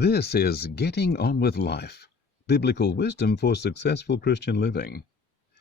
This is Getting On With Life, Biblical Wisdom for Successful Christian Living.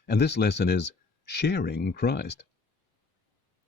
And this lesson is Sharing Christ.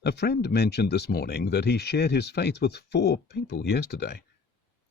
A friend mentioned this morning that he shared his faith with 4 people yesterday.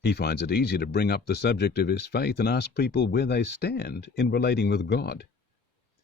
He finds it easy to bring up the subject of his faith and ask people where they stand in relating with God.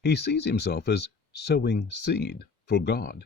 He sees himself as sowing seed for God.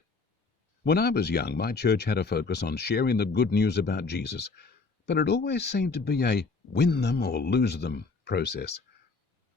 When I was young, my church had a focus on sharing the good news about Jesus, but it always seemed to be a win them or lose them process.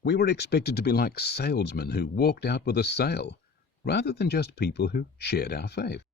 We were expected to be like salesmen who walked out with a sale, rather than just people who shared our faith.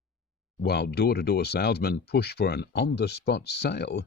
While door-to-door salesmen push for an on-the-spot sale,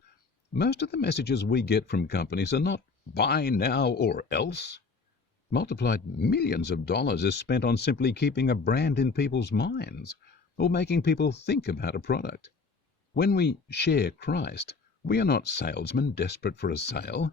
most of the messages we get from companies are not buy now or else. Multiplied millions of dollars is spent on simply keeping a brand in people's minds or making people think about a product. When we share Christ, we are not salesmen desperate for a sale,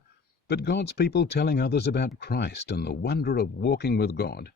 but God's people telling others about Christ and the wonder of walking with God.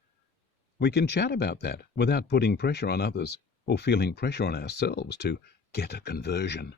We can chat about that without putting pressure on others or feeling pressure on ourselves to get a conversion.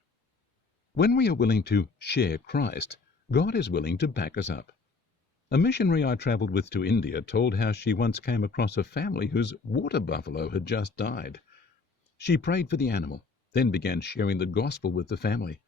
When we are willing to share Christ, God is willing to back us up. A missionary I traveled with to India told how she once came across a family whose water buffalo had just died. She prayed for the animal, then began sharing the gospel with the family.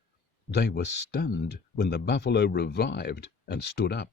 They were stunned when the buffalo revived and stood up.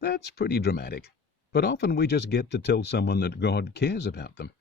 That's pretty dramatic, but often we just get to tell someone that God cares about them.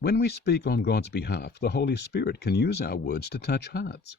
When we speak on God's behalf, the Holy Spirit can use our words to touch hearts.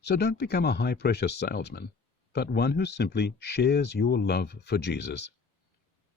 So don't become a high-pressure salesman, but one who simply shares your love for Jesus.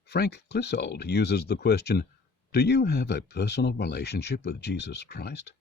Frank Clissold uses the question, do you have a personal relationship with Jesus Christ?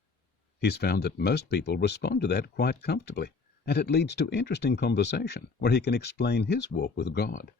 He's found that most people respond to that quite comfortably, and it leads to interesting conversation where he can explain his walk with God.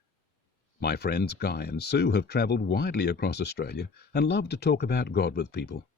My friends Guy and Sue have travelled widely across Australia and love to talk about God with people.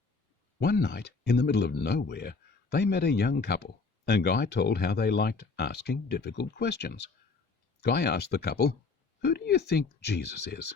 One night, in the middle of nowhere, they met a young couple, and Guy told how they liked asking difficult questions. Guy asked the couple, "Who do you think Jesus is?"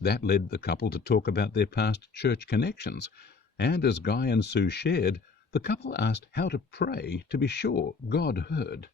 That led the couple to talk about their past church connections, and as Guy and Sue shared, the couple asked how to pray to be sure God heard.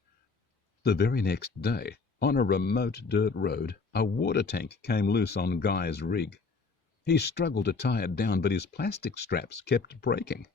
The very next day, on a remote dirt road, a water tank came loose on Guy's rig. He struggled to tie it down, but his plastic straps kept breaking.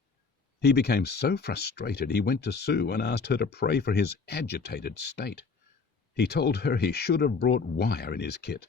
He became so frustrated he went to Sue and asked her to pray for his agitated state. He told her he should have brought wire in his kit.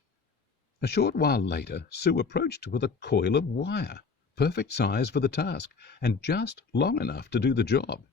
A short while later, Sue approached with a coil of wire, perfect size for the task, and just long enough to do the job.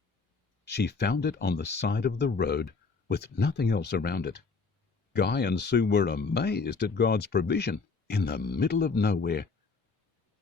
She found it on the side of the road with nothing else around it. Guy and Sue were amazed at God's provision in the middle of nowhere.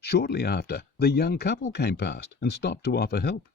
Shortly after, the young couple came past and stopped to offer help.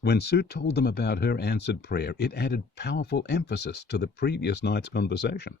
When Sue told them about her answered prayer, it added powerful emphasis to the previous night's conversation.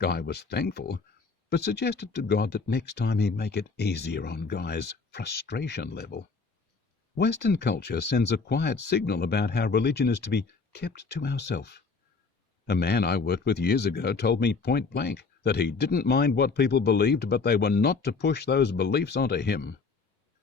Guy was thankful, but suggested to God that next time he make it easier on Guy's frustration level. Western culture sends a quiet signal about how religion is to be kept to ourselves. A man I worked with years ago told me point blank that he didn't mind what people believed, but they were not to push those beliefs onto him.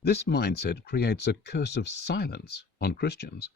This mindset creates a curse of silence on Christians.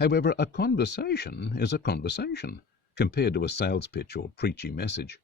However, a conversation is a conversation compared to a sales pitch or preachy message.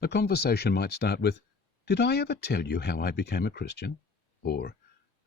A conversation might start with, "Did I ever tell you how I became a Christian?" Or,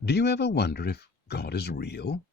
"Do you ever wonder if God is real?"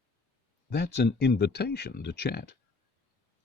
That's an invitation to chat.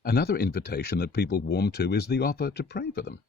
Another invitation that people warm to is the offer to pray for them.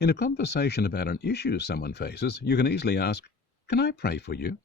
In a conversation about an issue someone faces, you can easily ask, "Can I pray for you?"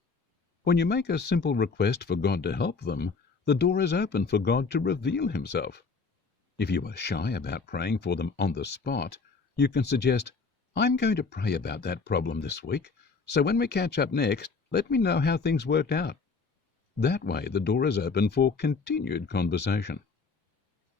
When you make a simple request for God to help them, the door is open for God to reveal himself. If you are shy about praying for them on the spot, you can suggest, "I'm going to pray about that problem this week, so when we catch up next, let me know how things worked out." That way the door is open for continued conversation.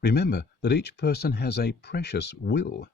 Remember that each person has a precious will.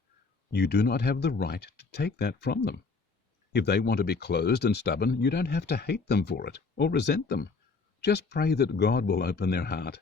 You do not have the right to take that from them. If they want to be closed and stubborn, you don't have to hate them for it or resent them. Just pray that God will open their heart.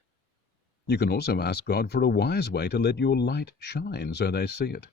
You can also ask God for a wise way to let your light shine so they see it.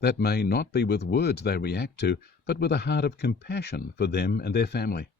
That may not be with words they react to, but with a heart of compassion for them and their family.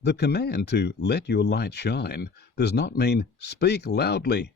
The command to let your light shine does not mean speak loudly.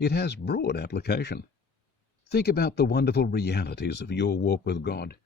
It has broad application. Think about the wonderful realities of your walk with God.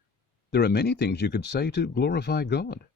There are many things you could say to glorify God.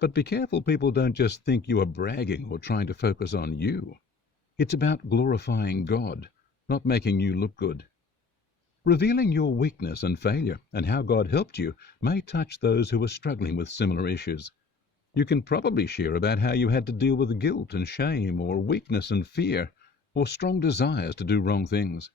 But be careful people don't just think you are bragging or trying to focus on you. It's about glorifying God, not making you look good. Revealing your weakness and failure and how God helped you may touch those who are struggling with similar issues. You can probably share about how you had to deal with guilt and shame, or weakness and fear, or strong desires to do wrong things.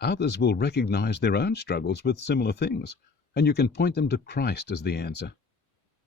Others will recognize their own struggles with similar things, and you can point them to Christ as the answer.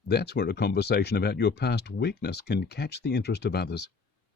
That's where a conversation about your past weakness can catch the interest of others.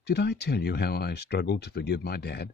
Did I tell you how I struggled to forgive my dad?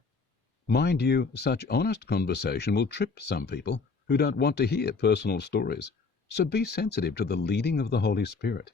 Mind you, such honest conversation will trip some people who don't want to hear personal stories, so be sensitive to the leading of the Holy Spirit.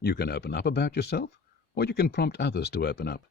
You can open up about yourself, or you can prompt others to open up.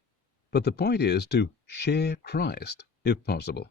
But the point is to share Christ, if possible.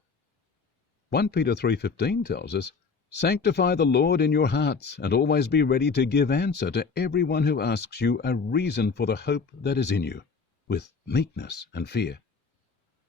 1 Peter 3:15 tells us, "Sanctify the Lord in your hearts, and always be ready to give answer to everyone who asks you a reason for the hope that is in you, with meekness and fear."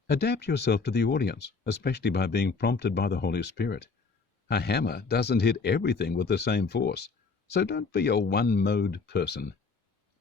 Adapt yourself to the audience, especially by being prompted by the Holy Spirit. A hammer doesn't hit everything with the same force, so don't be a one-mode person.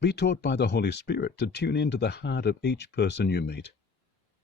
Be taught by the Holy Spirit to tune into the heart of each person you meet.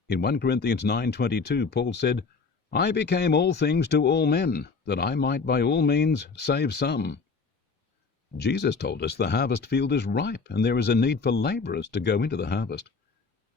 In 1 Corinthians 9:22, Paul said, "I became all things to all men, that I might by all means save some." Jesus told us the harvest field is ripe, and there is a need for laborers to go into the harvest.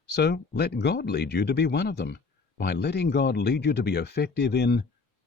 So let God lead you to be one of them, by letting God lead you to be effective in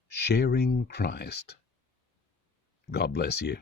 sharing Christ. God bless you.